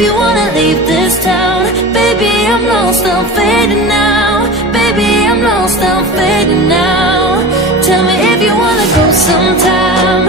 if you wanna leave this town. Baby, I'm lost, I'm fading now. Baby, I'm lost, I'm fading now. Tell me if you wanna go sometime.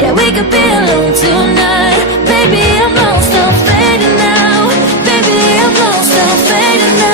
Yeah, we could be alone tonight. Baby, I'm lost, I'm fading now. Baby, I'm lost, I'm fading now.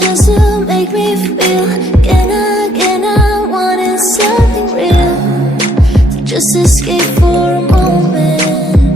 Just to make me feel again, I wanted something real to just escape for a moment,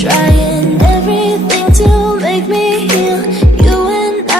trying everything to make me heal. You and I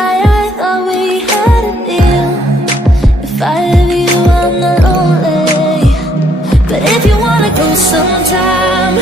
thought we had a deal. If I have you, I'm not lonely. But if you wanna go sometime,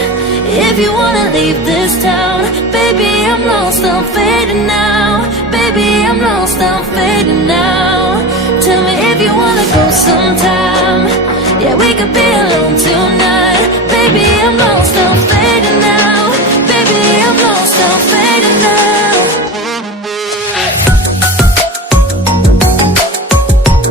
if you wanna leave this town, baby, I'm lost, I'm fading now. Baby, I'm lost, I'm fading now. Tell me if you wanna go sometime. Yeah, we could be alone tonight. Baby, I'm lost, I'm fading now. Baby, I'm lost, I'm fading now.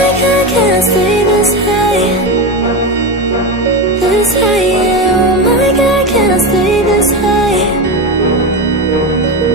I can't stay this high, yeah. Oh my God, I can't stay this high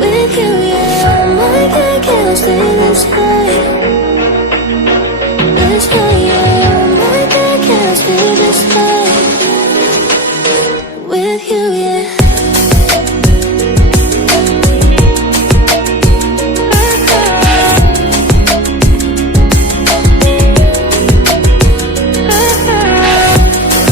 with you, yeah. Oh my God, I can't stay this high, yeah. Oh my God, I can't stay this high with you, yeah.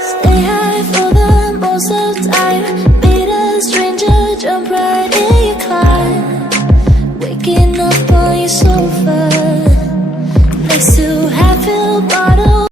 Stay high for the most of the time.